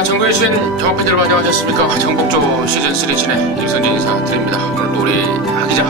자, 전국에 계신 경험팬들 안녕하셨습니까? 정복조 시즌3 진행 임성진 인사드립니다. 오늘 또 우리 하기자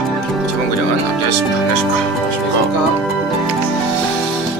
최범근영은 함께했습니다. 안녕하십니까? 안녕하십니까?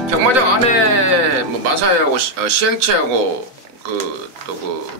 경마장 안에 뭐 마사회하고 시행체하고 또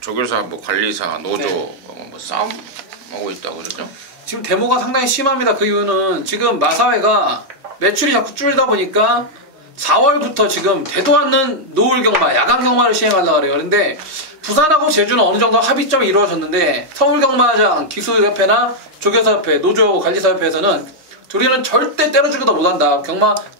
조교사, 뭐 관리사, 노조 뭐 싸움하고 있다고 그러죠? 지금 데모가 상당히 심합니다. 그 이유는 지금 마사회가 매출이 자꾸 줄다 보니까 4월부터 지금 되도 않는 노을 경마, 야간 경마를 시행하려고 그래요. 그런데 부산하고 제주는 어느 정도 합의점이 이루어졌는데 서울 경마장 기수협회나 조교사협회, 노조 관리사협회에서는 둘이는 절대 때려주기도 못한다. 경마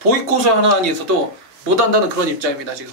보이콧을 하는 한이 있어도 못한다는 그런 입장입니다. 지금.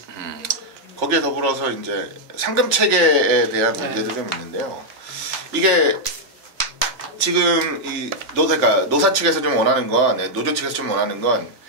거기에 더불어서 이제 상금 체계에 대한 문제도 좀 있는데요. 이게 지금 이 노사 측에서 좀 원하는 건, 노조 측에서 좀 원하는 건,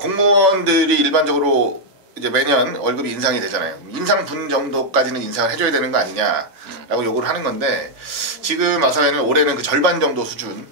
공무원들이 일반적으로 이제 매년 월급이 인상이 되잖아요. 인상분 정도까지는 인상을 해줘야 되는 거 아니냐라고 요구를 하는 건데, 지금 마사회는 올해는 그 절반 정도 수준의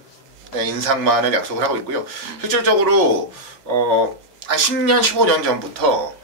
인상만을 약속을 하고 있고요. 실질적으로 한 10년, 15년 전부터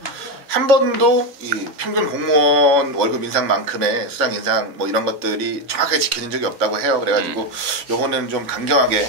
한 번도 이 평균 공무원 월급 인상만큼의 수당 인상 뭐 이런 것들이 정확하게 지켜진 적이 없다고 해요. 그래가지고 요거는 좀 강경하게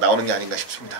나오는 게 아닌가 싶습니다.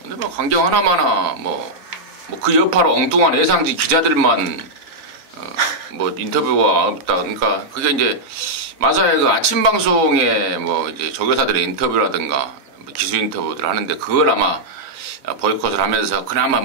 근데 뭐 강경 하나마나 그 여파로 엉뚱한 예상지 기자들만 뭐 인터뷰가 없다. 그러니까 그게 이제 마사회 그 아침 방송에 뭐 이제 조교사들의 인터뷰라든가 기수 인터뷰들 하는데 그걸 아마 보이콧을 하면서 그나마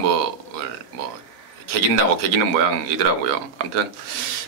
개기는 모양이더라고요. 아무튼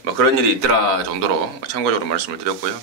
뭐 그런 일이 있더라 정도로 참고적으로 말씀을 드렸고요.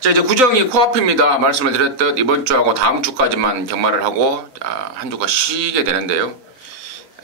자, 이제 구정이 코앞입니다. 말씀을 드렸듯 이번 주하고 다음 주까지만 경마를 하고 한 주가 쉬게 되는데요.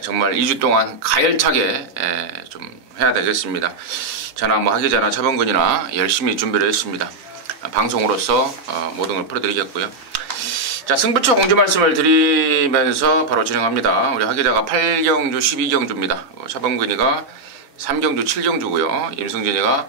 정말 2주 동안 가열차게 좀 해야 되겠습니다. 저나 뭐 하기자나 차범근이나 열심히 준비를 했습니다. 방송으로서 모든 걸 풀어드리겠고요. 자, 승부처 공지 말씀을 드리면서 바로 진행합니다. 우리 하기자가 8경주 12경주입니다. 차범근이가 3경주 7경주고요. 임승진이가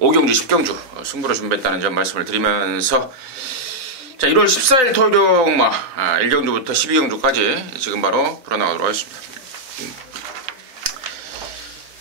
5경주 10경주 승부로 준비했다는 점 말씀을 드리면서, 자, 1월 14일 토요일 경마 1경주부터 12경주까지 지금 바로 풀어나가도록 하겠습니다.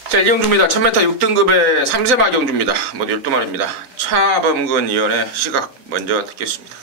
자, 1경주입니다. 1000m 6등급의 3세마 경주입니다. 모두 12마리입니다. 차범근 위원의 시각 먼저 듣겠습니다.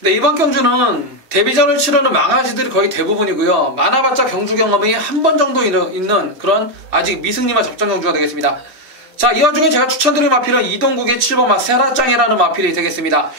네, 이번 경주는 데뷔전을 치르는 망아지들이 거의 대부분이고요. 많아봤자 경주 경험이 한 번 정도 있는 그런 아직 미승리마 접전 경주가 되겠습니다. 자, 이 와중에 제가 추천드릴 마필은 이동국의 7번마 세라짱이라는 마필이 되겠습니다.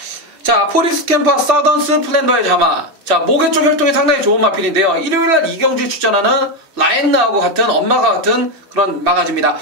자, 포리스 캠퍼 서던스 플랜더의 자마. 자, 목의 쪽 혈통이 상당히 좋은 마필인데요. 일요일날 이 경주에 출전하는 라엔나하고 같은 엄마가 같은 그런 망아지입니다.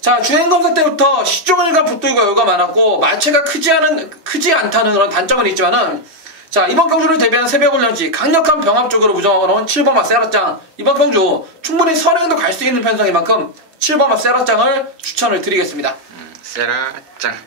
자, 주행검사 때부터 시종일관 붙들고 여유가 많았고 마체가 크지 않다는 그런 단점은 있지만은, 자, 이번 경주를 대비한 새벽훈련지 강력한 병합 쪽으로 부정하고 온 7번마 세라짱. 이번 경주 충분히 선행도 갈 수 있는 편성인 만큼 7번마 세라짱을 추천을 드리겠습니다. 세라짱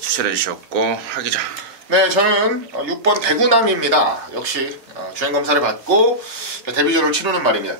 추천해 주셨고, 하기자. 네, 저는 6번 대구남입니다. 역시 주행검사를 받고 데뷔전을 치르는 말입니다.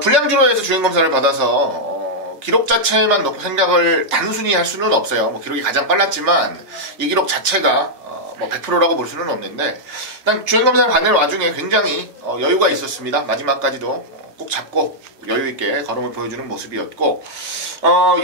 불량주로에서 주행검사를 받아서 기록 자체만 놓고 생각을 단순히 할 수는 없어요. 뭐 기록이 가장 빨랐지만 이 기록 자체가 100%라고 볼 수는 없는데, 일단 주행검사를 받는 와중에 굉장히 여유가 있었습니다. 마지막까지도 꼭 잡고 여유있게 걸음을 보여주는 모습이었고,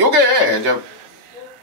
요게 이제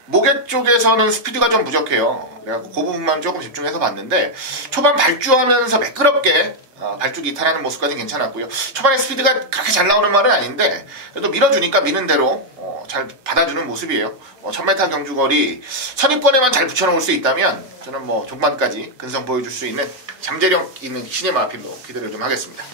목에 쪽에서는 스피드가 좀 부족해요. 그래갖고 그 부분만 조금 집중해서 봤는데, 초반 발주하면서 매끄럽게 발주기 이탈하는 모습까지는 괜찮았고요. 초반에 스피드가 그렇게 잘 나오는 말은 아닌데 그래도 밀어주니까 미는 대로 잘 받아주는 모습이에요. 1000m 경주거리 선입권에만 잘 붙여놓을 수 있다면 저는 뭐 종반까지 근성 보여줄 수 있는 잠재력 있는 신의 마필로 기대를 좀 하겠습니다.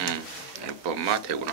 6번마 대구나.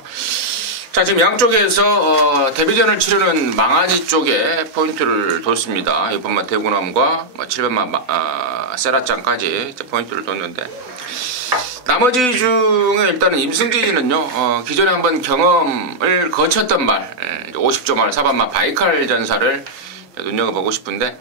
자, 지금 양쪽에서 데뷔전을 치르는 망아지 쪽에 포인트를 뒀습니다. 6번마 대구남과 7번마 세라짱까지 포인트를 뒀는데, 나머지 중에 일단은 임승진이는요, 기존에 한번 경험을 거쳤던 말, 50조말 4번마 바이칼 전사를 눈여겨보고 싶은데,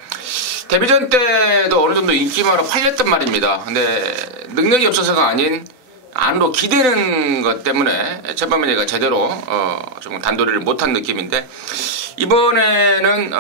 데뷔전 때도 어느 정도 인기마로 팔렸던 말입니다. 근데 능력이 없어서가 아닌 안으로 기대는 것 때문에 첫번째가 제대로 좀 단도리를 못한 느낌인데, 이번에는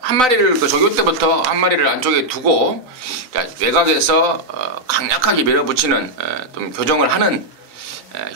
한 마리를 그 조교 때부터 한 마리를 안쪽에 두고, 자, 외곽에서 강력하게 밀어붙이는 좀 교정을 하는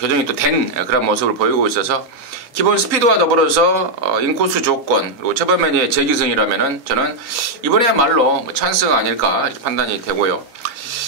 교정이 또 된 그런 모습을 보이고 있어서 기본 스피드와 더불어서 인코스 조건 그리고 처벌매니의 재기승이라면은 저는 이번에야말로 찬스가 아닐까 판단이 되고요.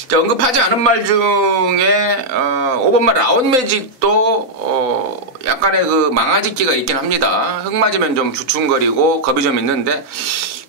자, 언급하지 않은 말 중에 5번말 라운 매직도 약간의 그 망아짓기가 있긴 합니다. 흙 맞으면 좀 주춤거리고 겁이 좀 있는데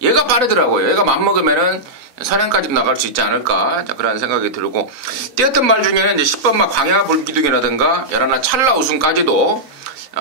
얘가 빠르더라고요. 얘가 맘먹으면은 선행까지도 나갈 수 있지 않을까 그런 생각이 들고 뛰었던 말 중에는 이제 10번말 광야 불기둥이라든가 열하나 찰나 우승까지도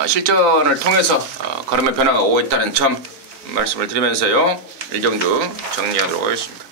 실전을 통해서 걸음의 변화가 오고 있다는 점 말씀을 드리면서요. 일경주 정리하도록 하겠습니다.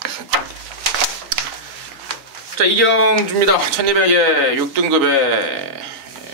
자, 이경주입니다. 1200에 6등급에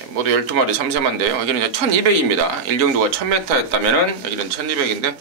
모두 12마리 3세마인데요. 여기는 이제 1200입니다. 일경주가 1000m였다면은 여기는 1200인데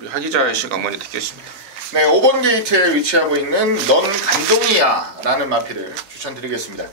우리 하기자의 시각 먼저 듣겠습니다. 네, 5번 게이트에 위치하고 있는 넌 감동이야 라는 마피를 추천드리겠습니다.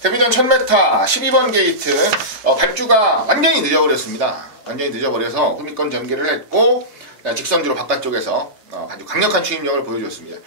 데뷔전 1000m 12번 게이트 발주가 완전히 늦어버렸습니다. 완전히 늦어버려서 후미권 전개를 했고 직선주로 바깥쪽에서 아주 강력한 추임력을 보여줬습니다.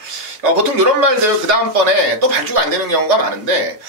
보통 이런 말들 그 다음번에 또 발주가 안 되는 경우가 많은데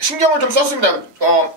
신경을 좀 썼습니다.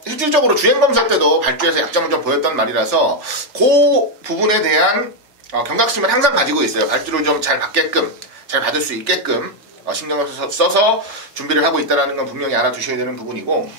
실질적으로 주행검사 때도 발주에서 약점을 좀 보였던 말이라서 그 부분에 대한 경각심을 항상 가지고 있어요. 발주를 좀 잘 받게끔, 잘 받을 수 있게끔 신경을 써서 준비를 하고 있다는 건 분명히 알아두셔야 되는 부분이고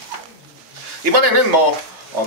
이번에는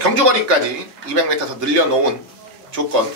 경주거리까지 200m 더 늘려놓은 조건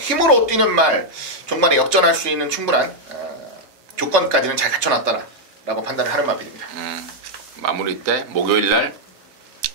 힘으로 뛰는 말 종말에 역전할 수 있는 충분한 조건까지는 잘 갖춰놨다라고 판단을 하는 마필입니다. 마무리 때 목요일날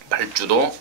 발주도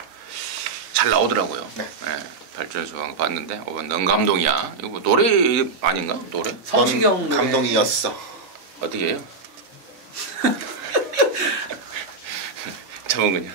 잘 나오더라고요. 네. 발주에서 봤는데 넌 감동이야. 이거 뭐 노래 아닌가? 노래? 성시경 넌 감동이었어. 어떻게 해요? 자몽은요?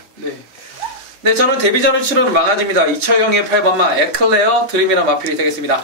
네, 저는 데뷔전을 치르는 망아지입니다. 이철영의 8번마 에클레어 드림이라는 마필이 되겠습니다.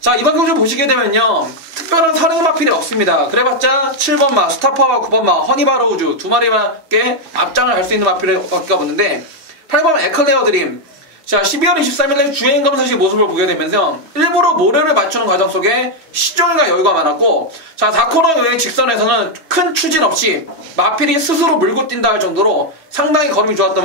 자, 이번 경주 보시게 되면요 특별한 사례 마필이 없습니다. 그래봤자 7번마 스타파와 9번마 허니바로우주 두 마리밖에 앞장을 갈 수 있는 마필밖에 없는데 8번마 에클레어 드림 자 12월 23일에 주행검사실 모습을 보게 되면서 일부러 모래를 맞추는 과정 속에 시종일관 여유가 많았고 자 4코너 외의 직선에서는 큰 추진 없이 마필이 스스로 물고 뛴다 할 정도로 상당히 걸음이 좋았던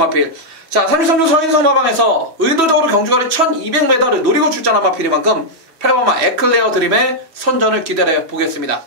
마필. 자 33주 서인성마방에서 의도적으로 경주거리 1200m를 노리고 출전한 마필이만큼 8번마 에클레어 드림의 선전을 기다려 보겠습니다.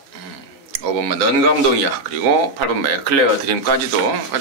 5번마 넌 감동이야. 그리고 8번마 에클레어 드림까지도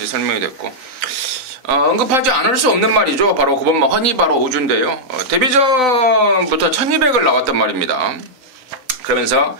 설명이 됐고 언급하지 않을 수 없는 말이죠. 바로 9번마 허니바로 우주인데요. 데뷔전부터 1200을 나왔단 말입니다. 그러면서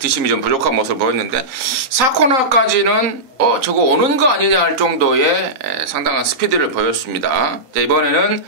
뒷심이 좀 부족한 모습을 보였는데 4코너까지는 저거 오는 거 아니냐 할 정도의 상당한 스피드를 보였습니다. 이번에는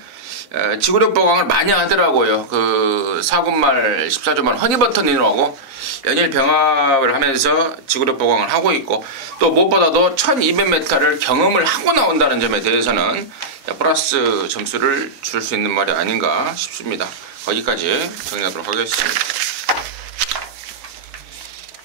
지구력 보강을 많이 하더라고요. 그 4군말 14조말 허니버터닝하고 연일 병합을 하면서 지구력 보강을 하고 있고 또 무엇보다도 1200m를 경험을 하고 나온다는 점에 대해서는 플러스 점수를 줄 수 있는 말이 아닌가 싶습니다. 거기까지 정리하도록 하겠습니다.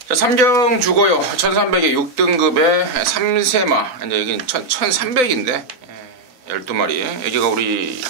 자, 3경 주고요. 1300에 6등급에 3세마 이제 여기는 1300인데 12마리 여기가 우리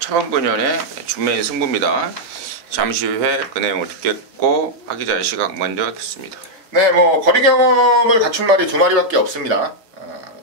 차범근연의 준매인 승부입니다. 잠시 후에 그 내용을 듣겠고 하기자의 시각 먼저 듣습니다. 네, 거리 경험을 갖춘 말이 두 마리밖에 없습니다.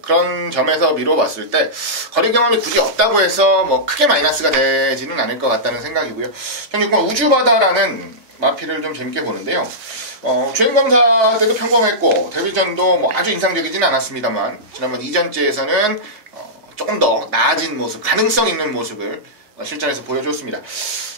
그런 점에서 미뤄봤을 때 거리 경험이 굳이 없다고 해서 크게 마이너스가 되지는 않을 것 같다는 생각이고요. 저는 이번 우주바다라는 마피를 좀 재밌게 보는데요. 주행검사 때도 평범했고 데뷔전도 아주 인상적이진 않았습니다.만 지난번 이전째에서는 조금 더 나아진 모습, 가능성 있는 모습을 실전에서 보여줬습니다.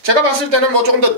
제가 봤을 때는 조금 더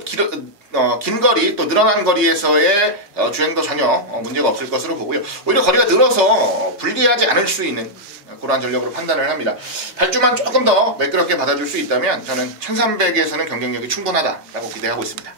긴 거리 또 늘어난 거리에서의 주행도 전혀 문제가 없을 것으로 보고요. 오히려 거리가 늘어서 불리하지 않을 수 있는 그러한 전력으로 판단을 합니다. 발주만 조금 더 매끄럽게 받아줄 수 있다면 저는 1300에서는 경쟁력이 충분하다라고 기대하고 있습니다.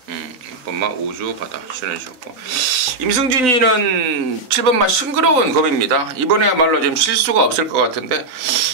6번마 우주 바다 출연하셨고 임승진이는 7번마 싱그러운 겁입니다. 이번에야말로 좀 실수가 없을 것 같은데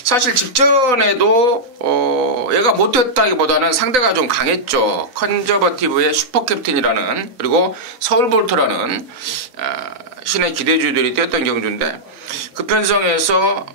사실 직전에도 얘가 못했다기보다는 상대가 좀 강했죠. 컨저버티브의 슈퍼캡틴이라는 그리고 서울볼트라는 신의 기대주들이 뛰었던 경주인데 그 편성에서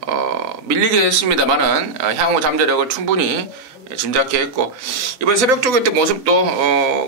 밀리긴 했습니다만은 향후 잠재력을 충분히 짐작해 했고, 이번 새벽 조교 때 모습도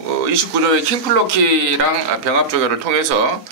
그 29조의 킹플러키랑 병합 조교를 통해서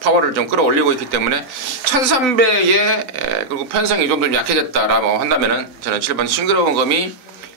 파워를 좀 끌어올리고 있기 때문에 1300에 그리고 편성이 좀 더 약해졌다라고 한다면은 저는 7번 싱그러운 검이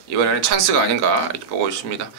이번에는 찬스가 아닌가 이렇게 보고 있습니다.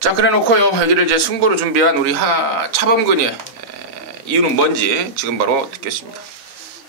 자, 그래 놓고요, 여기를 이제 승부를 준비한 우리 차범근의 이유는 뭔지 지금 바로 듣겠습니다.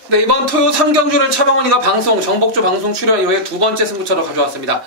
네, 이번 토요 3경주를 차범근이가 정복주 방송 출연 이후에 두 번째 승부처로 가져왔습니다.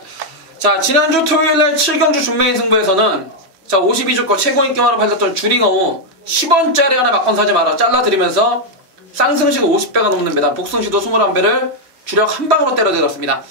자, 지난주 토요일날 7경주 준메인 승부에서는 자 52주거 최고 인기마로 팔렸던 주링어우 10원짜리 하나 막건사지 마라 잘라드리면서 쌍승시가 50배가 넘는 배당, 복승시도 21배를 주력 한 방으로 때려들었습니다.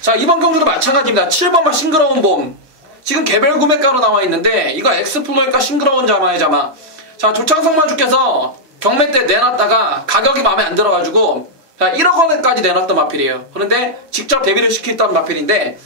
자, 이번 경주도 마찬가지입니다. 7번마 싱그러운 봄. 지금 개별 구매가로 나와 있는데 이거 엑스플로이까 싱그러운 자마의 자마. 자, 조창성마주께서 경매 때 내놨다가 가격이 마음에 안 들어가지고 1억 원까지 내놨던 마필이에요. 그런데 직접 데뷔를 시켰던 마필인데,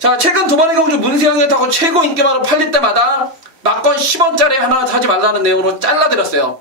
자, 최근 두 번의 경주 문세영을 타고 최고 인기마로 팔릴 때마다 막건 10원짜리 하나 사지 말라는 내용으로 잘라드렸어요.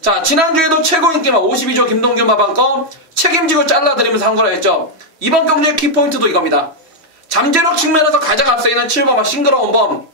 자, 지난주에도 최고 인기마 52조 김동균 마방건 책임지고 잘라드리면서 한 거라 했죠. 이번 경주의 키포인트도 이겁니다. 잠재력 측면에서 가장 앞서있는 7번마 싱그러운 범.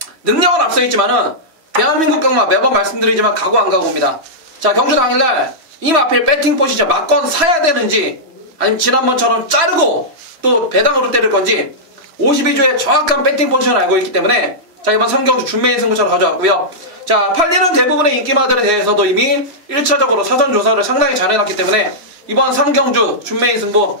능력은 앞서있지만은 대한민국 경마 매번 말씀드리지만 가고 안 가고입니다. 자, 경주 당일날 이 마필 배팅 포시죠. 막건 사야 되는지 아니면 지난번처럼 자르고 또 배당으로 때릴 건지 52조의 정확한 배팅 포지션을 알고 있기 때문에 자, 이번 3경주 준메인 승부처로 가져왔고요. 자, 팔리는 대부분의 인기마들에 대해서도 이미 1차적으로 사전 조사를 상당히 잘 해놨기 때문에 이번 3경주 준메인 승부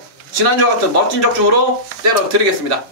지난주와 같은 멋진 적중으로 때려드리겠습니다.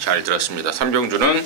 잘 들었습니다. 3경주는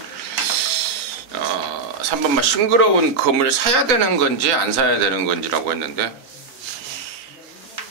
3번마 싱그러운 검을 사야 되는 건지 안 사야 되는 건지라고 했는데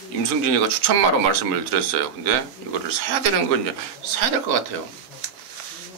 임승진이가 추천마로 말씀을 드렸어요. 근데 이거를 사야 되는 건지 사야 될 것 같아요.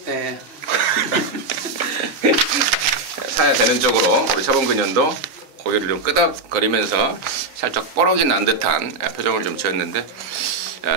네. 사야 되는 쪽으로 우리 차범근연도 고개를 좀 끄덕거리면서 살짝 뻐럭이 난 듯한 표정을 좀 지었는데,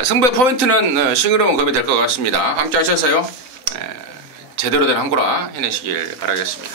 승부의 포인트는 싱그러운 검이 될 것 같습니다. 함께 하셔서요, 제대로 된 한구라 해내시길 바라겠습니다.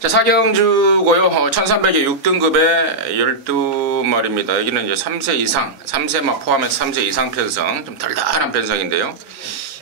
자, 4경주고요. 1300에 6등급에 12마리입니다. 여기는 이제 3세 이상, 3세막 포함해서 3세 이상 편성, 좀 달달한 편성인데요.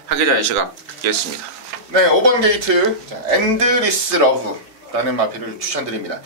하기자의 시각 듣겠습니다. 네, 5번 게이트 엔드리스 러브라는 마필을 추천드립니다.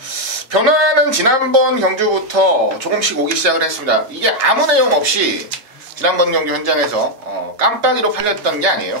변화는 지난번 경주부터 조금씩 오기 시작을 했습니다. 이게 아무 내용 없이 지난번 경주 현장에서 깜빡이로 팔렸던 게 아니에요.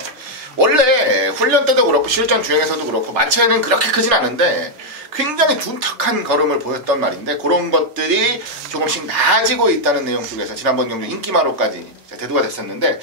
원래 훈련 때도 그렇고 실전 주행에서도 그렇고 마체는 그렇게 크진 않은데 굉장히 둔탁한 걸음을 보였던 말인데, 그런 것들이 조금씩 나아지고 있다는 내용 속에서 지난번 경주 인기마로까지 대두가 됐었는데,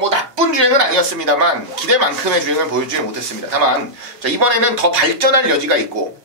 뭐 나쁜 주행은 아니었습니다만 기대만큼의 주행을 보여주지 못했습니다. 다만 이번에는 더 발전할 여지가 있고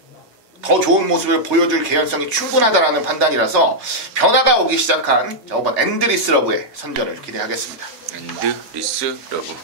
더 좋은 모습을 보여줄 개연성이 충분하다라는 판단이라서 변화가 오기 시작한 5번 엔드리스 러브의 선전을 기대하겠습니다. 엔드리스 러브.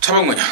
차범근이요.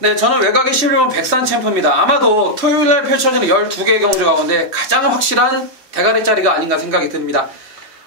네, 저는 외곽의 11번 백산 챔프입니다. 아마도 토요일날 펼쳐지는 12개의 경주 가운데 가장 확실한 대가리 자리가 아닌가 생각이 듭니다.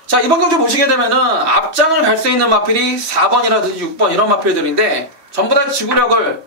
자, 이번 경주 보시게 되면은 앞장을 갈 수 있는 마필이 4번이라든지 6번 이런 마필들인데 전부 다 지구력을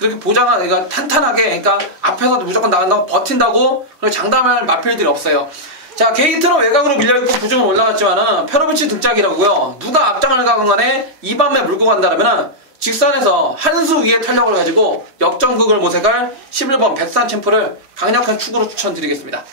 이렇게 그러니까 탄탄하게, 그러니까 앞에서도 무조건 나간다고 버틴다고 장담할 마필들이 없어요. 자, 게이트는 외곽으로 밀려있고 부중은 올라갔지만은 페로비치 등짝이라고요. 누가 앞장을 가건 간에 2번에 물고 간다라면은 직선에서 한 수 위에 탄력을 가지고 역전극을 모색할 11번 백산 챔프를 강력한 축으로 추천드리겠습니다.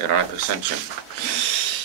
에라나 백산 챔프.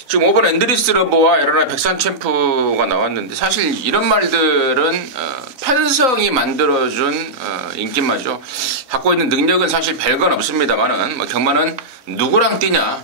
지금 5번 엔드리스 러버와 에라나 백산 챔프가 나왔는데, 사실 이런 말들은 편성이 만들어준 인기마죠. 갖고 있는 능력은 사실 별건 없습니다만은 뭐 경마는 누구랑 뛰냐,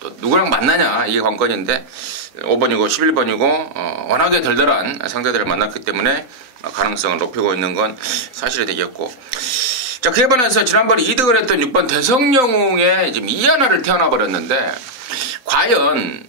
또 누구랑 만나냐, 이게 관건인데 5번이고 11번이고 워낙에 덜덜한 상대들을 만났기 때문에 가능성을 높이고 있는 건 사실이 되겠고, 자, 그에 반해서 지난번에 2등을 했던 6번 대성영웅에 지금 이하나를 태어나 버렸는데, 과연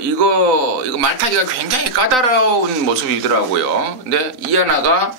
이거 말타기가 굉장히 까다로운 모습이더라고요. 근데 이하나가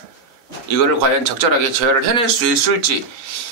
이거를 과연 적절하게 제어를 해낼 수 있을지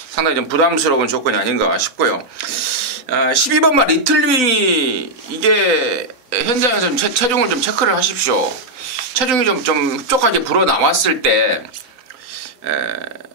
상당히 좀 부담스러운 조건이 아닌가 싶고요. 12번마 리틀위, 이게 현장에서 좀 체중을 좀 체크를 하십시오. 체중이 좀 흡족하게 불어 나왔을 때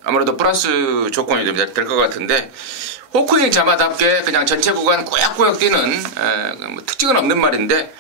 아무래도 플러스 조건이 좀 될 것 같은데, 호크닝 자마답게 그냥 전체 구간 꾸역꾸역 뛰는 뭐 특징은 없는 말인데,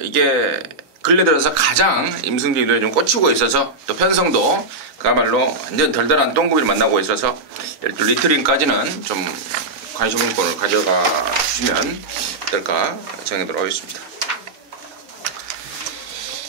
이게 근래 들어서 가장 임승진이 눈에 좀 꽂히고 있어서 또 편성도 그야말로 완전 덜덜한 똥구비를 만나고 있어서 리트링까지는 좀 관심권을 가져가 주시면 어떨까 정해도록 하겠습니다.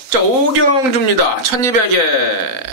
자, 오경주입니다. 1200에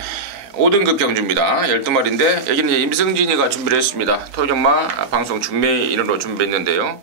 5등급 경주입니다. 12마리인데 여기는 이제 임승진이가 준비를 했습니다. 토요경마 방송 준비인으로 준비했는데요.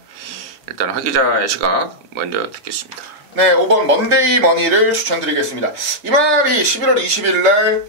일단 하기자의 시각 먼저 듣겠습니다. 네, 5번 먼데이 머니를 추천드리겠습니다. 이 말이 11월 20일 날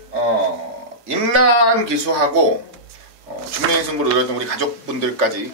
임란 기수하고 준비인 승부를 노렸던 우리 가족분들까지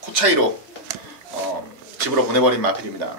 코차이로 집으로 보내버린 마필입니다.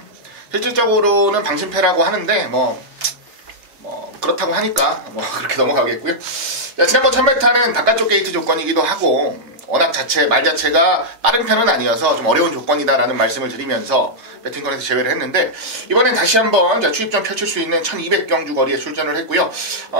실질적으로는 방심패라고 하는데 뭐 그렇다고 하니까 그렇게 넘어가겠고요. 지난번 1100타는 바깥쪽 게이트 조건이기도 하고 워낙 말 자체가 빠른 편은 아니어서 좀 어려운 조건이다라는 말씀을 드리면서 배팅권에서 제외를 했는데 이번엔 다시 한번 추입전 펼칠 수 있는 1200경주 거리에 출전을 했고요.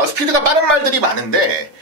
스피드가 빠른 말들이 많은데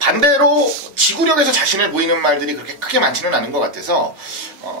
반대로 지구력에서 자신을 보이는 말들이 그렇게 크게 많지는 않은 것 같아서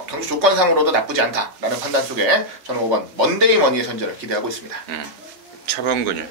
경주 조건상으로도 나쁘지 않다라는 판단 속에 저는 5번 먼데이 머니의 선전을 기대하고 있습니다. 차범근요.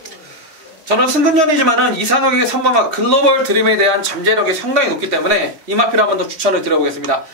저는 승급년이지만은 이상하게 선방과 글로벌 드림에 대한 잠재력이 상당히 높기 때문에 이 마필 한 번 더 추천을 드려보겠습니다.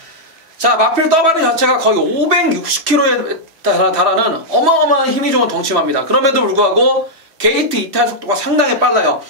자, 마필 떠바리 자체가 거의 560km에 달하는 어마어마한 힘이 좋은 덩치마입니다. 그럼에도 불구하고 게이트 이탈 속도가 상당히 빨라요.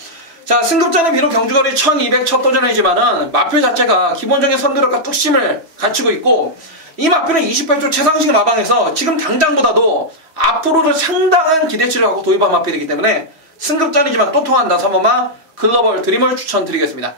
자, 승급전은 비록 경주거리 1200 첫 도전이지만은 마필 자체가 기본적인 선두력과 뚝심을 갖추고 있고 이 마필은 28조 최상식 마방에서 지금 당장보다도 앞으로도 상당한 기대치를 갖고 도입한 마필이기 때문에 승급전이지만 또 통한다. 3번마 글로벌 드림을 추천드리겠습니다.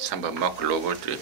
3번마 글로벌 드림.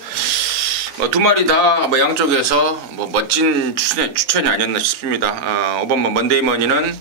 두 마리 다 양쪽에서 멋진 추천이 아니었나 싶습니다. 5번마 먼데이 머니는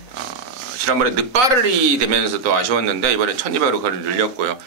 지난번에 늑발이 되면서도 아쉬웠는데 이번에 1200으로 거리를 늘렸고요.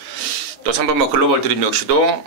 또 3번마 글로벌 드림 역시도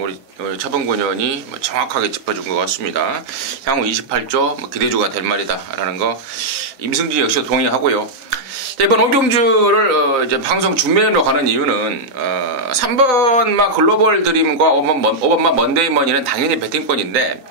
우리 차범근 의원이 정확하게 짚어준 것 같습니다. 향후 28조 기대주가 될 말이다라는 거 임승진 역시도 동의하고요. 이번 오경주를 이제 방송 준비로 가는 이유는 3번마 글로벌 드림과 5번마 먼데이 머니는 당연히 배팅권인데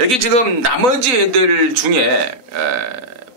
여기 지금 나머지 애들 중에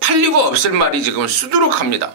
팔리고 없을 말이 지금 수두룩합니다.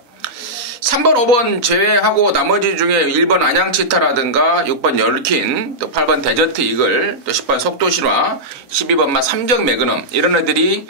3번, 5번 제외하고 나머지 중에 1번 안양치타라든가 6번 열킨, 또 8번 데저트 이글, 또 10번 속도신화, 12번마 삼정 매그넘 이런 애들이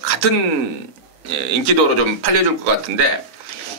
같은 인기도로 좀 팔려줄 것 같은데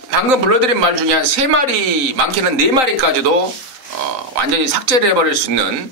방금 불러드린 말 중에 한 3마리, 많게는 4마리까지도 완전히 삭제를 해버릴 수 있는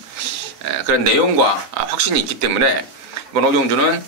그런 내용과 확신이 있기 때문에 이번 오경주는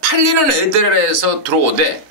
팔리는 애들에서 들어오되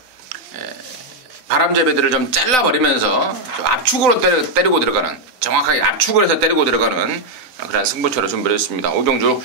바람잡이들을 좀 잘라버리면서 좀 압축으로 때리고 들어가는, 정확하게 압축을 해서 때리고 들어가는 그런 승부처를 준비를 했습니다. 오경주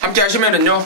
함께 하시면은요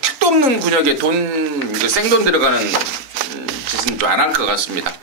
택도 없는 근육에 생돈 들어가는 짓은 좀 안 할 것 같습니다.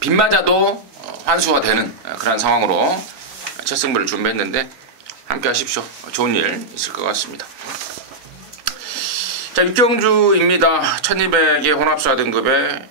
빗 맞아도 환수가 되는 그런 상황으로 첫 승부를 준비했는데 함께 하십시오. 좋은 일 있을 것 같습니다. 자, 육경주입니다. 1200의 혼합사 등급의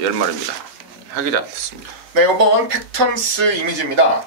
10마리입니다. 하기자 됐습니다. 네, 이번 팩턴스 이미지입니다.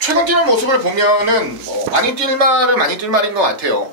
최근 뛰는 모습을 보면은 많이 뛸 말인 것 같아요.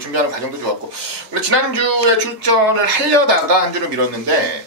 준비하는 과정도 좋았고, 원래 지난주에 출전을 하려다가 한 주를 미뤘는데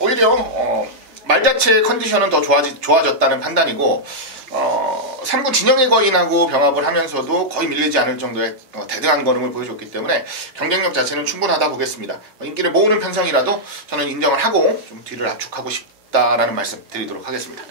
오히려 말 자체의 컨디션은 더 좋아졌다는 판단이고 3구 진영의 거인하고 병합을 하면서도 거의 밀리지 않을 정도의 대등한 걸음을 보여줬기 때문에 경쟁력 자체는 충분하다 보겠습니다. 인기를 모으는 편성이라도 저는 인정을 하고 좀 뒤를 압축하고 싶다라는 말씀 드리도록 하겠습니다.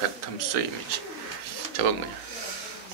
팩턴스 이미지 저번군요.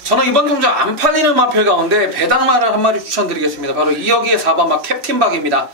저는 이번 경주 안 팔리는 마필 가운데 배당마를 한 마리 추천드리겠습니다. 바로 2여기의 4번마 캡틴박입니다.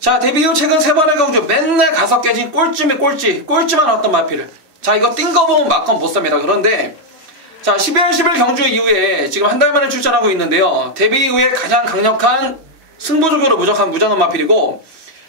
자, 데뷔 후 최근 3번의 경주 맨날 가서 깨진 꼴찌만 왔던 마필. 자, 이거 띵 거 보면 막건 못 삽니다. 그런데 자, 12월 10일 경주 이후에 지금 한 달 만에 출전하고 있는데요. 데뷔 이후에 가장 강력한 승부적으로 무적한 무장한 마필이고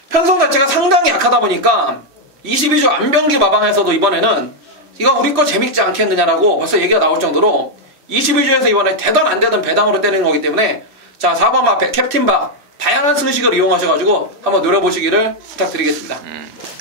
편성 자체가 상당히 약하다 보니까 22주 안병기 마방에서도 이번에는 이거 우리 거 재밌지 않겠느냐라고 벌써 얘기가 나올 정도로 22주에서 이번에 되던 안 되던 배당으로 때리는 거기 때문에 자, 4번마 캡틴박 다양한 승식을 이용하셔가지고 한번 노려보시기를 부탁드리겠습니다.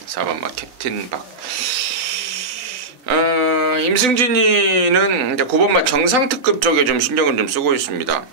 4번마 캡틴박. 임승진이는 이제 9번마 정상특급 쪽에 좀 신경을 좀 쓰고 있습니다.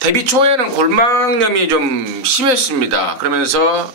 데뷔 초에는 골막염이 좀 심했습니다. 그러면서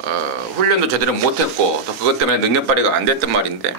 훈련도 제대로 못했고 또 그것 때문에 능력 발휘가 안 됐단 말인데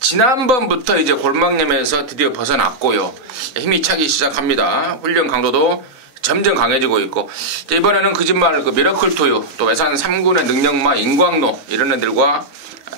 지난번부터 이제 골막염에서 드디어 벗어났고요. 힘이 차기 시작합니다. 훈련 강도도 점점 강해지고 있고 이번에는 거짓말 그 미라클 투유 또 외산 3군의 능력마 인광로 이런 애들과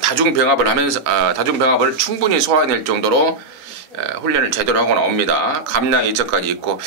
다중병합을 충분히 소화해낼 정도로 훈련을 제대로 하고 나옵니다. 감량 이적까지 있고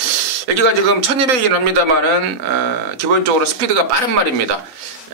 여기가 지금 1200이긴 합니다만은 기본적으로 스피드가 빠른 말입니다.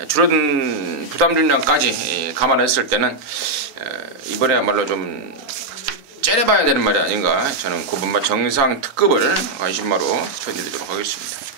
줄어든 부담 중량까지 감안했을 때는 이번에야말로 좀 째려봐야 되는 말이 아닌가. 저는 구분마 정상 특급을 관심마로 전해드리도록 하겠습니다.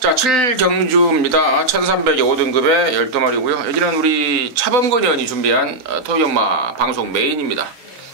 자, 7경주입니다. 1300의 5등급의 12마리고요. 여기는 우리 차범근현이 준비한 토요연마 방송 메인입니다.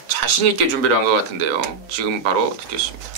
자신있게 준비를 한 것 같은데요. 지금 바로 듣겠습니다.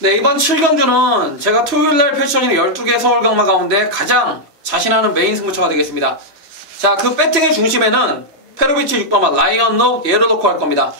네, 이번 7경주는 제가 토요일날 펼쳐지는 12개 서울 경마 가운데 가장 자신하는 메인 승부처가 되겠습니다. 자, 그 배팅의 중심에는 페루비치 6번마 라이언록 얘를 놓고 할 겁니다.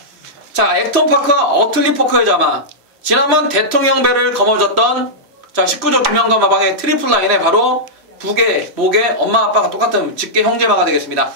자, 액톤파크와 어틀리 포커의 자마, 지난번 대통령배를 거머쥐었던 자 19조 두명과 마방의 트리플 라인에 바로 부계, 목에 엄마 아빠가 똑같은 직계 형제마가 되겠습니다.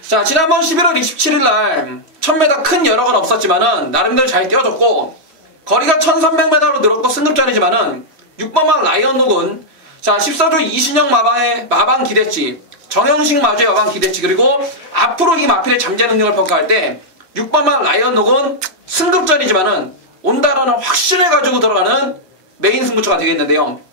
자, 지난번 11월 27일날 1000m 큰 여력은 없었지만은 나름대로 잘 뛰어줬고 거리가 1300m로 늘었고 승급전이지만은 6번마 라이언록은 자 14조 이신영 마방의 마방 기대치, 정영식 마주의 마방 기대치, 그리고 앞으로 이 마필의 잠재 능력을 평가할 때 6번마 라이언록은 승급전이지만은 온다라는 확신을 가지고 들어가는 메인 승부처가 되겠는데요.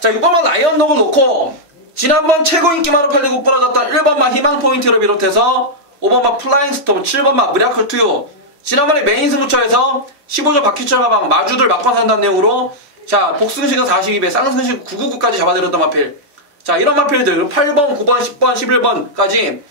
자, 6번마 라이언록을 놓고 지난번 최고 인기마로 팔리고 부러졌던 1번마 희망 포인트를 비롯해서 5번마 플라잉 스톰, 7번마 미라클 투유, 지난번에 메인 승부처에서 15조 바퀴철 마방 마주들 막판 산다는 내용으로 자 복승식은 42배, 쌍승식 999까지 잡아들였던 마필. 자, 이런 마필들 8번, 9번, 10번, 11번까지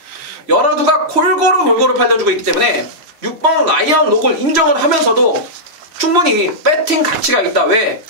여러 두가 골고루 팔려주고 있기 때문에 6번 라이언록을 인정을 하면서도 충분히 배팅 가치가 있다. 왜?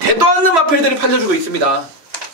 대도 않는 마필들이 팔려주고 있습니다.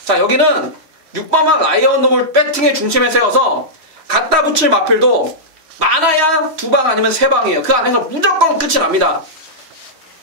자, 여기는 6번마 라이언록을 배팅의 중심에 세워서 갖다 붙일 마필도 많아야 2방 아니면 3방이에요. 그 안에서 무조건 끝이 납니다.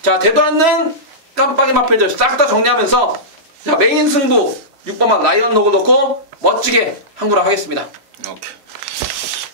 자, 대도 않는 깜빡이 마필들 싹 다 정리하면서 자, 메인 승부 6번마 라이언록을 놓고 멋지게 항구를 하겠습니다. 오케이.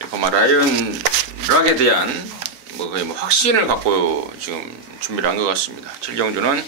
6번마 라이언록에 대한 거의 확신을 갖고 지금 준비를 한 것 같습니다. 7경주는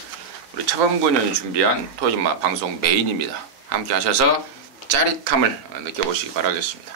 우리 차범근현이 준비한 토요일마 방송 메인입니다. 함께 하셔서 짜릿함을 느껴보시기 바라겠습니다.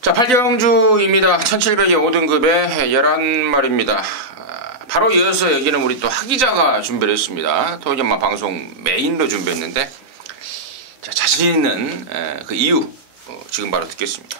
자, 8경주입니다. 1700의 5등급의 11마리입니다. 바로 이어서 여기는 우리 또 하기자가 준비를 했습니다. 토요일마 방송 메인로 준비했는데 자, 자신 있는 그 이유 지금 바로 듣겠습니다.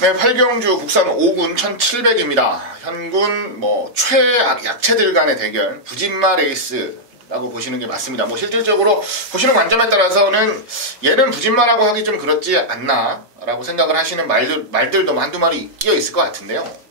네, 8경주 국산 5군 1700입니다. 현군 최약체들 간의 대결, 부진마 레이스라고 보시는 게 맞습니다. 실질적으로 보시는 관점에 따라서는 얘는 부진마라고 하기 좀 그렇지 않나 라고 생각을 하시는 말들도 한두 마리 끼어 있을 것 같은데요.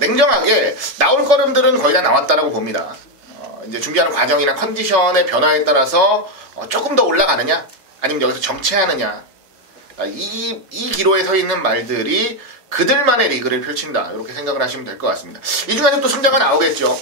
냉정하게 나올 걸음들은 거의 다 나왔다라고 봅니다. 이제 준비하는 과정이나 컨디션의 변화에 따라서 조금 더 올라가느냐 아니면 여기서 정체하느냐, 이 기로에 서 있는 말들이 그들만의 리그를 펼친다, 이렇게 생각을 하시면 될 것 같습니다. 이 중에서 또 승자가 나오겠죠.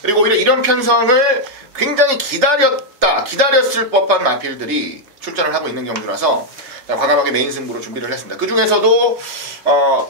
그리고 오히려 이런 편성을 굉장히 기다렸을 법한 마필들이 출전을 하고 있는 경주라서 과감하게 메인 승부로 준비를 했습니다. 그 중에서도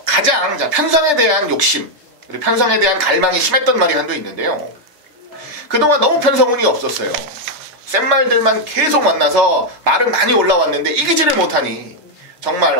가장 편성에 대한 욕심, 그리고 편성에 대한 갈망이 심했던 말이 한도 있는데요. 그동안 너무 편성운이 없었어요. 센 말들만 계속 만나서 말은 많이 올라왔는데 이기지를 못하니 정말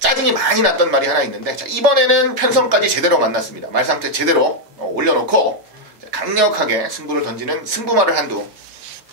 짜증이 많이 났던 말이 하나 있는데, 자, 이번에는 편성까지 제대로 만났습니다. 말 상태 제대로 올려놓고 강력하게 승부를 던지는 승부말을 한두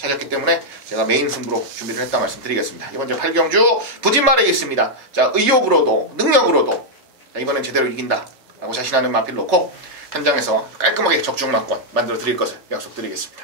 찾았기 때문에 제가 메인 승부로 준비를 했다 말씀드리겠습니다. 이번 주 8경주 부진말에 있습니다. 자, 의욕으로도 능력으로도 이번엔 제대로 이긴다 라고 자신하는 마필 놓고 현장에서 깔끔하게 적중만권 만들어 드릴 것을 약속드리겠습니다.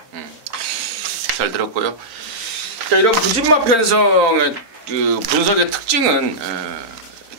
잘 들었고요. 자, 이런 부진마 편성의 그 분석의 특징은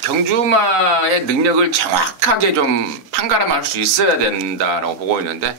경주마의 능력을 정확하게 좀 판가름할 수 있어야 된다라고 보고 있는데,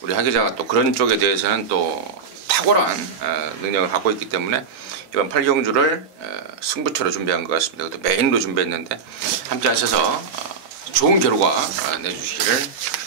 우리 하 기자가 또 그런 쪽에 대해서는 또 탁월한 능력을 갖고 있기 때문에 이번 8경주를 승부처로 준비한 것 같습니다. 그것도 메인으로 준비했는데 함께 하셔서 좋은 결과 내주시기를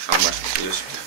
말씀드리겠습니다.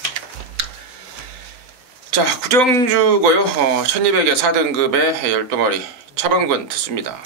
자, 구정주고요. 1200에 4등급의 12마리 차범근 듣습니다.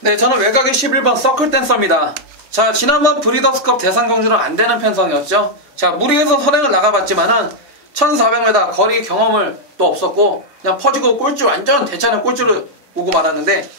네, 저는 외곽의 11번 서클댄서입니다. 자, 지난번 브리더스컵 대상 경주는 안 되는 편성이었죠. 자, 무리해서 선행을 나가봤지만은 1400m 거리 경험을 또 없었고 그냥 퍼지고 꼴찌 완전 대차는 꼴찌로 오고 말았는데,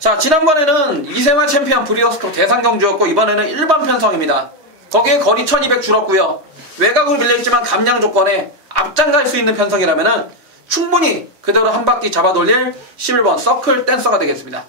자, 지난번에는 이세마 챔피언 브리더스컵 대상 경주였고 이번에는 일반 편성입니다. 거기에 거리 1200 줄었고요. 외곽으로 밀려있지만 감량 조건에 앞장 갈 수 있는 편성이라면은 충분히 그대로 한 바퀴 잡아 돌릴 11번 서클 댄서가 되겠습니다.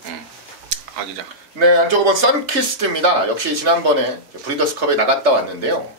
하기자. 네, 안쪽 5번 선키스트입니다. 역시 지난번에 브리더스컵에 나갔다 왔는데요.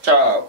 자,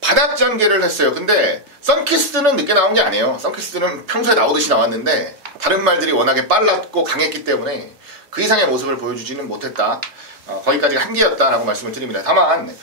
바닥 전개를 했어요. 근데 선키스트는 늦게 나온 게 아니에요. 선키스트는 평소에 나오듯이 나왔는데 다른 말들이 워낙에 빨랐고 강했기 때문에 그 이상의 모습을 보여주지는 못했다. 거기까지가 한계였다라고 말씀을 드립니다. 다만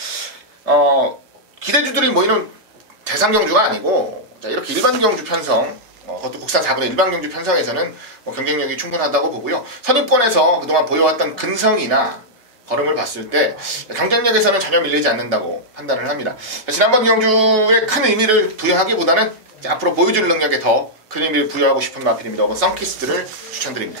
기대주들이 모이는 대상 경주가 아니고, 자, 이렇게 일반 경주 편성, 그것도 국산 4분의 일반 경주 편성에서는 경쟁력이 충분하다고 보고요. 선입권에서 그동안 보여왔던 근성이나 걸음을 봤을 때 경쟁력에서는 전혀 밀리지 않는다고 판단을 합니다. 지난번 경주에 큰 의미를 부여하기보다는 앞으로 보여줄 능력에 더 큰 의미를 부여하고 싶은 마필입니다. 선키스트를 추천드립니다.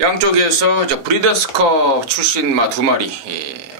양쪽에서 브리더스컵 출신 두 마리,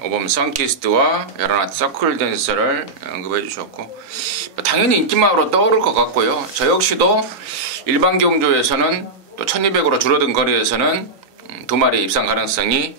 5번 선키스트와 여러나트 서클 댄서를 언급해 주셨고, 당연히 인기마으로 떠오를 것 같고요. 저 역시도 일반 경주에서는 또 1200으로 줄어든 거리에서는 두 마리의 입상 가능성이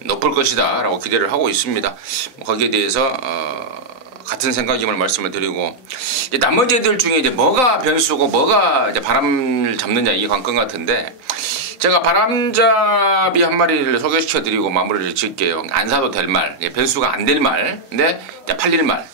높을 것이다 라고 기대를 하고 있습니다. 거기에 대해서 같은 생각임을 말씀을 드리고, 이제 나머지 애들 중에 이제 뭐가 변수고 뭐가 이제 바람을 잡느냐 이게 관건 같은데, 제가 바람잡이 한 마리를 소개시켜드리고 마무리를 지을게요. 안 사도 될 말, 변수가 안 될 말, 근데 팔릴 말,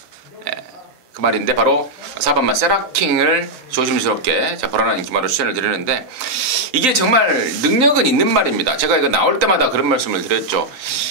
그 말인데 바로 4번만 세라킹을 조심스럽게 불안한 인기말로 추천을 드리는데, 이게 정말 능력은 있는 말입니다. 제가 이거 나올 때마다 그런 말씀을 드렸죠.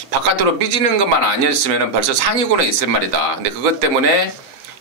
바깥으로 삐지는 것만 아니었으면 벌써 상위군에 있을 말이다. 근데 그것 때문에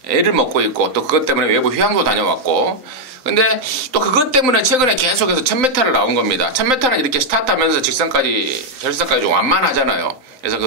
애를 먹고 있고, 또 그것 때문에 외부 휴양도 다녀왔고, 근데 또 그것 때문에 최근에 계속해서 1000m를 나온 겁니다. 1000m는 이렇게 스타트하면서 직선까지, 결선까지 좀 완만하잖아요. 그래서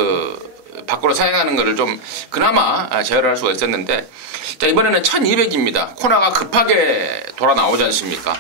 밖으로 사행하는 거를 좀 그나마 제어를 할 수가 있었는데, 자, 이번에는 1200입니다. 코너가 급하게 돌아 나오지 않습니까?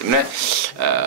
때문에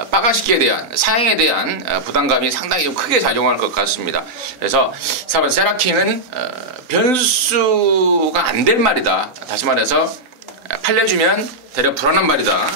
빠가시기에 대한, 사행에 대한 부담감이 상당히 좀 크게 작용할 것 같습니다. 그래서 4번 세라킹은 변수가 안 될 말이다. 다시 말해서 팔려주면 대략 불안한 말이다.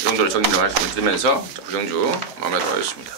이 정도로 정리를 말씀드리면서 구정주 마무리하도록 하겠습니다.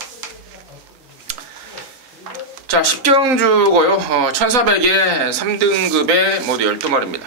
자, 10경주고요. 1400에 3등급의 모두 12마리입니다.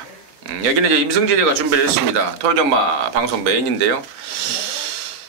여기는 이제 임승진이가 준비를 했습니다. 토요전마 방송 메인인데요.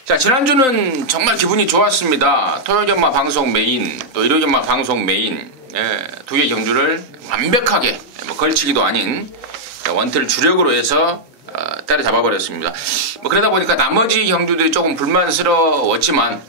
자, 지난주는 정말 기분이 좋았습니다. 토요전마 방송 메인, 또 일요전마 방송 메인, 두 개 경주를 완벽하게, 걸치기도 아닌 원틀 주력으로 해서 때려잡아 버렸습니다. 그러다 보니까 나머지 경주들이 조금 불만스러웠지만,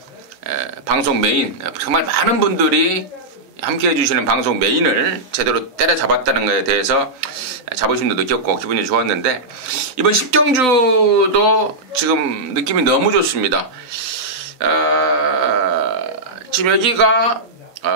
방송 메인, 정말 많은 분들이 함께 해주시는 방송 메인을 제대로 때려잡았다는 것에 대해서 자부심도 느꼈고 기분이 좋았는데, 이번 10경주도 지금 느낌이 너무 좋습니다. 지금 여기가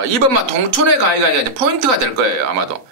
이번만 동촌의 가이가 이제 포인트가 될 거예요. 아마도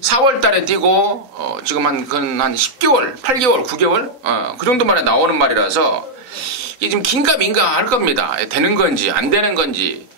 4월 달에 뛰고 지금 한 10개월, 8개월, 9개월 그 정도 만에 나오는 말이라서 이게 지금 긴가민가 할 겁니다. 되는 건지 안 되는 건지,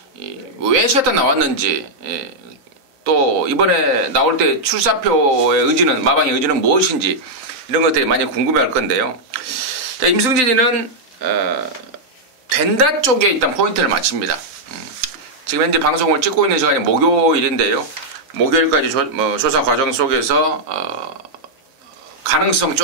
왜 쉬었다 나왔는지, 또 이번에 나올 때 출사표의 의지는, 마방의 의지는 무엇인지, 이런 것들이 많이 궁금해할 건데요. 자, 임승진이는 된다 쪽에 일단 포인트를 맞춥니다. 지금 현재 방송을 찍고 있는 시간이 목요일인데요. 목요일까지 조사 과정 속에서 가능성을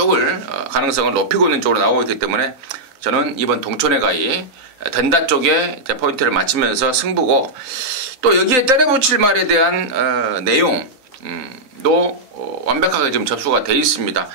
높이고 있는 쪽으로 나오고 있기 때문에 저는 이번 동촌의 가이 된다 쪽에 이제 포인트를 맞추면서 승부고, 또 여기에 때려붙일 말에 대한 내용도 완벽하게 지금 접수가 돼 있습니다.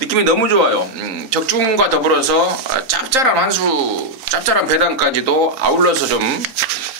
느낌이 너무 좋아요. 적중과 더불어서 짭짤한 배당까지도 아울러서 좀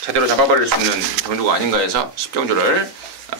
제대로 잡아버릴 수 있는 경주가 아닌가 해서 10경주를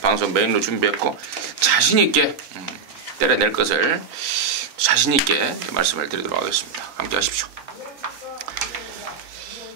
방송 메인으로 준비했고, 자신있게 때려낼 것을 자신있게 말씀을 드리도록 하겠습니다. 함께 하십시오.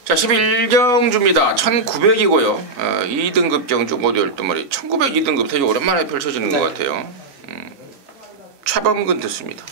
자, 11경주입니다. 1900이고요. 2등급 경주 모두 12마리. 1900 2등급 되게 오랜만에 펼쳐지는 것 같아요. 차범근 듣습니다.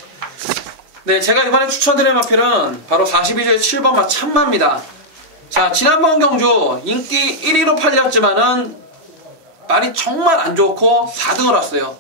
네, 제가 이번에 추천드릴 마필은 바로 42조의 7번마 참마입니다. 자, 지난번 경주 인기 1위로 팔렸지만은 말이 정말 안 좋고 4등을 왔어요.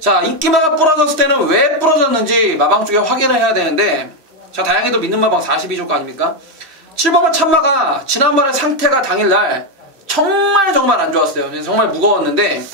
자, 인기마가 부러졌을 때는 왜 부러졌는지 마방 쪽에 확인을 해야 되는데, 자, 다행히도 믿는 마방 42조가 아닙니까? 7번마 참마가 지난번에 상태가 당일날 정말 안 좋았어요. 정말 무거웠는데,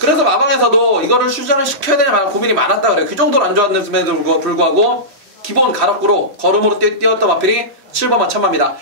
그래서 마방에서도 이거를 출전을 시켜야 되는 고민이 많았다 그래요. 그 정도로 안 좋았음에도 불구하고 기본 가락구로 걸음으로 뛰었던 마필이 7번마 참마입니다.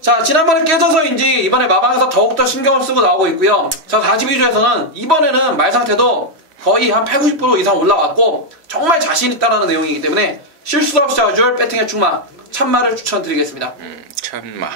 자, 지난번에 깨져서인지 이번에 마방에서 더욱더 신경을 쓰고 나오고 있고요. 자, 42조에서는 이번에는 말 상태도 거의 한 80-90% 이상 올라왔고 정말 자신 있다라는 내용이기 때문에 실수 없이 와줄 배팅의 충마 참마를 추천드리겠습니다. 참마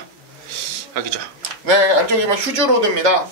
하기죠. 네, 안쪽이 휴즈로드입니다.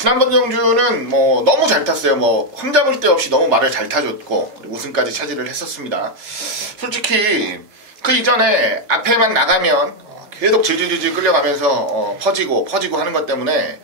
지난번 경주는 너무 잘 탔어요. 흠잡을 데 없이 너무 말을 잘 타줬고 우승까지 차지를 했었습니다. 솔직히 그 이전에 앞에만 나가면 계속 질질질질 끌려가면서 퍼지고 하는 것 때문에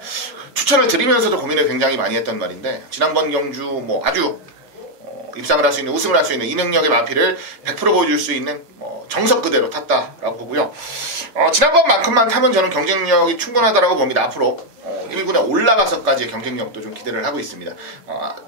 추천을 드리면서도 고민을 굉장히 많이 했던 말인데, 지난번 경주 아주 입상을 할 수 있는, 우승을 할 수 있는 이 능력의 마필을 100% 보여줄 수 있는 정석 그대로 탔다라고 보고요. 지난번만큼만 타면 저는 경쟁력이 충분하다라고 봅니다. 앞으로 1군에 올라가서까지의 경쟁력도 좀 기대를 하고 있습니다.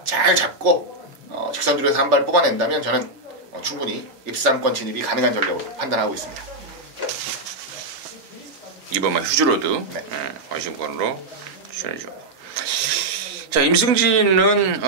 잘 잡고 직선주로에서 한 발 뽑아낸다면 저는 충분히 입상권 진입이 가능한 전력으로 판단하고 있습니다. 이번만 휴즈로드 네. 관심권으로 추천해줘. 자, 임승진은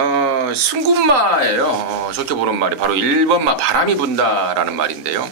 승군마예요. 좋게 보는 말이 바로 1번마 바람이 분다라는 말인데요.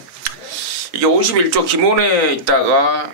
이게 51조 기몬에 있다가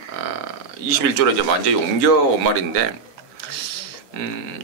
21조로 이제 완전히 옮겨온 말인데,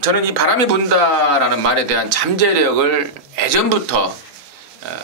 저는 이 바람이 분다라는 말에 대한 잠재력을 예전부터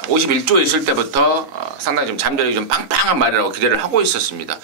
51조 있을 때부터 상당히 좀 잠재력이 좀 빵빵한 말이라고 기대를 하고 있었습니다.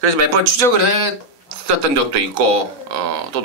그래서 몇 번 추적을 했었던 적도 있고 또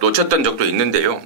놓쳤던 적도 있는데요.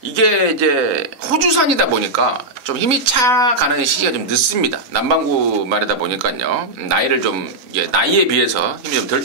이게 이제 호주산이다 보니까 좀 힘이 차가는 시기가 좀 늦습니다. 남반구 말이다 보니까요. 나이를 좀 나이에 비해서 힘이 좀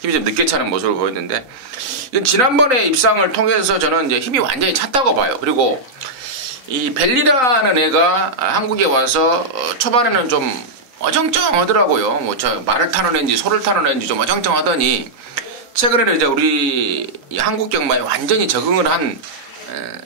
힘이 좀 늦게 차는 모습을 보였는데, 이건 지난번에 입상을 통해서 저는 이제 힘이 완전히 찼다고 봐요. 그리고 이 벨리라는 애가 한국에 와서 초반에는 좀 어정쩡하더라고요. 말을 타는 애인지 소를 타는 애인지 좀 어정쩡하더니 최근에는 이제 우리 한국 경마에 완전히 적응을 한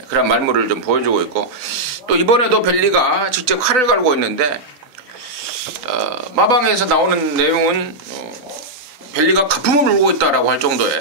그런 말물을 좀 보여주고 있고, 또 이번에도 벨리가 직접 칼을 갈고 있는데, 마방에서 나오는 내용은 벨리가 가품을 울고 있다라고 할 정도의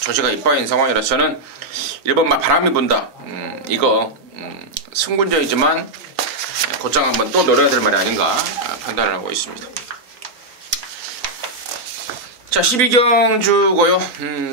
조시가 이빠인 상황이라서 저는 1번마 바람이 분다. 이거 승군전이지만 곧장 한번 또 노려야 될 말이 아닌가 판단을 하고 있습니다. 자, 12경주고요.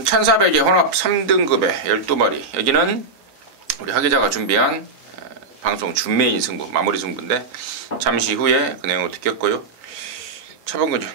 1400의 혼합 3등급의 12마리. 여기는 우리 하기자가 준비한 방송 준메인 승부, 마무리 승부인데 잠시 후에 그 내용을 듣겠고요. 차범근요.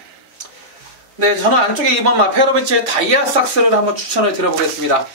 네, 저는 안쪽에 2번마 페로비치의 다이아삭스를 한번 추천을 드려보겠습니다.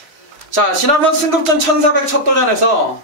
자, 지난번 승급전 1400 첫 도전에서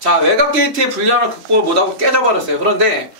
자, 외곽 게이트의 불량을 극복을 못하고 깨져버렸어요. 그런데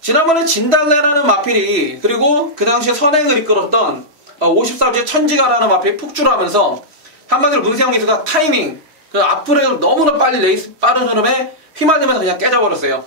지난번에 진달래라는 마필이, 그리고 그 당시에 선행을 이끌었던 54주의 천지가라는 마필이 폭주를 하면서 한마디로 문세영 기수가 타이밍, 그 앞으로 너무나 빨리 레이스 빠른 흐름에 휘말리면서 그냥 깨져버렸어요.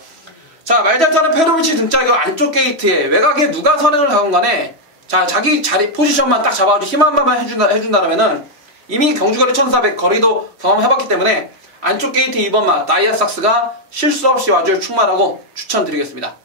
자, 말 잘 타는 페로비치 등짝이 안쪽 게이트에 외곽에 누가 선행을 가건 간에 자, 자기 자리 포지션만 딱 잡아가지고 힘 한 번만 해준다면은 이미 경주거리 1400 거리도 경험해봤기 때문에 안쪽 게이트 2번마 다이아삭스가 실수 없이 와줄 충마라고 추천드리겠습니다.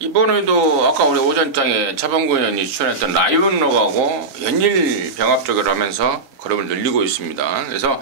이번에도 아까 우리 오전장에 차범근 의원이 추천했던 라이온록하고 연일 병합적을 하면서 걸음을 늘리고 있습니다. 그래서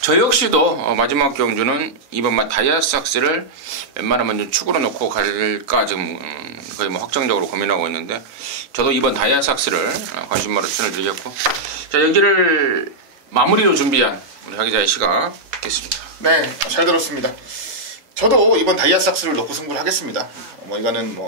저 역시도 마지막 경주는 2번마 다이아삭스를 웬만하면 좀 축으로 놓고 갈까 지금 거의 확정적으로 고민하고 있는데, 저도 이번 다이아삭스를 관심마로 추천을 드리겠고, 자, 여기를 마무리로 준비한 우리 하기자의 시가 있겠습니다. 네, 잘 들었습니다. 저도 이번 다이아삭스를 놓고 승부를 하겠습니다. 이거는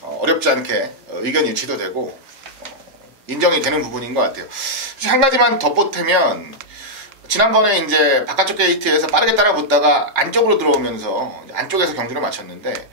어렵지 않게 의견 일치도 되고 인정이 되는 부분인 것 같아요. 한 가지만 덧보태면 지난번에 이제 바깥쪽 게이트에서 빠르게 따라붙다가 안쪽으로 들어오면서 안쪽에서 경주를 마쳤는데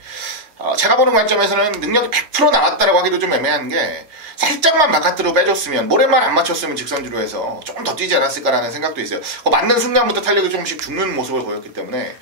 제가 보는 관점에서는 능력이 100% 나왔다라고 하기도 좀 애매한 게 살짝만 바깥으로 빼줬으면 모래만 안 맞췄으면 직선주로 해서 조금 더 뛰지 않았을까라는 생각도 있어요. 맞는 순간부터 탄력이 조금씩 죽는 모습을 보였기 때문에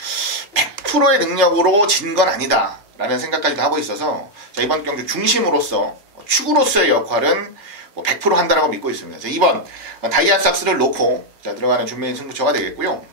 100%의 능력으로 진 건 아니다 라는 생각까지도 하고 있어서 자, 이번 경주 중심으로서 축으로서의 역할은 100% 한다라고 믿고 있습니다. 자, 2번 다이아삭스를 놓고 자, 들어가는 준비인 승부처가 되겠고요.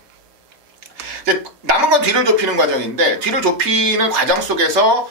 이제 남은 건 뒤를 좁히는 과정인데 뒤를 좁히는 과정 속에서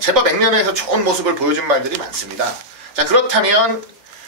제법 액면에서 좋은 모습을 보여준 말들이 많습니다. 자, 그렇다면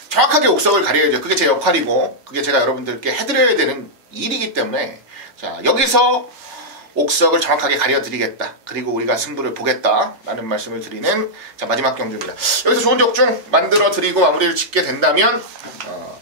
정확하게 옥석을 가려야죠. 그게 제 역할이고 그게 제가 여러분들께 해드려야 되는 일이기 때문에 자, 여기서 옥석을 정확하게 가려드리겠다. 그리고 우리가 승부를 보겠다. 라는 말씀을 드리는 자, 마지막 경주입니다. 여기서 좋은 적중 만들어드리고 마무리를 짓게 된다면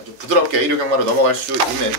아주 부드럽게 1호 경마로 넘어갈 수 있는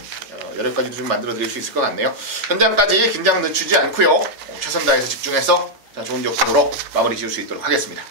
여력까지도 좀 만들어드릴 수 있을 것 같네요. 현장까지 긴장 늦추지 않고요. 최선 다해서 집중해서 자, 좋은 적중으로 마무리 지을 수 있도록 하겠습니다.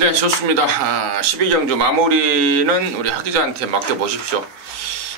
네, 좋습니다. 12경주 마무리는 우리 하 기자한테 맡겨보십시오.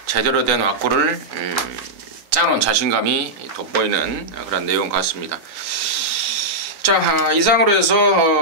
제대로 된 와꾸를 짜놓은 자신감이 돋보이는 그런 내용 같습니다. 자, 이상으로 해서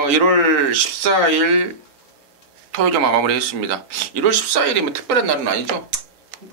1월 14일 토요경마 마무리했습니다. 1월 14일이 특별한 날은 아니죠?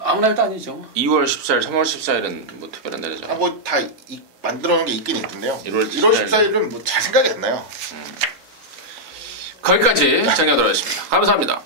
아무 날도 아니죠. 2월 14일, 3월 14일은 특별한 날이죠. 다 만들어 놓은 게 있긴 있던데요. 1월 14일은 잘 생각이 안 나요. 거기까지 정리하도록 하겠습니다. 감사합니다.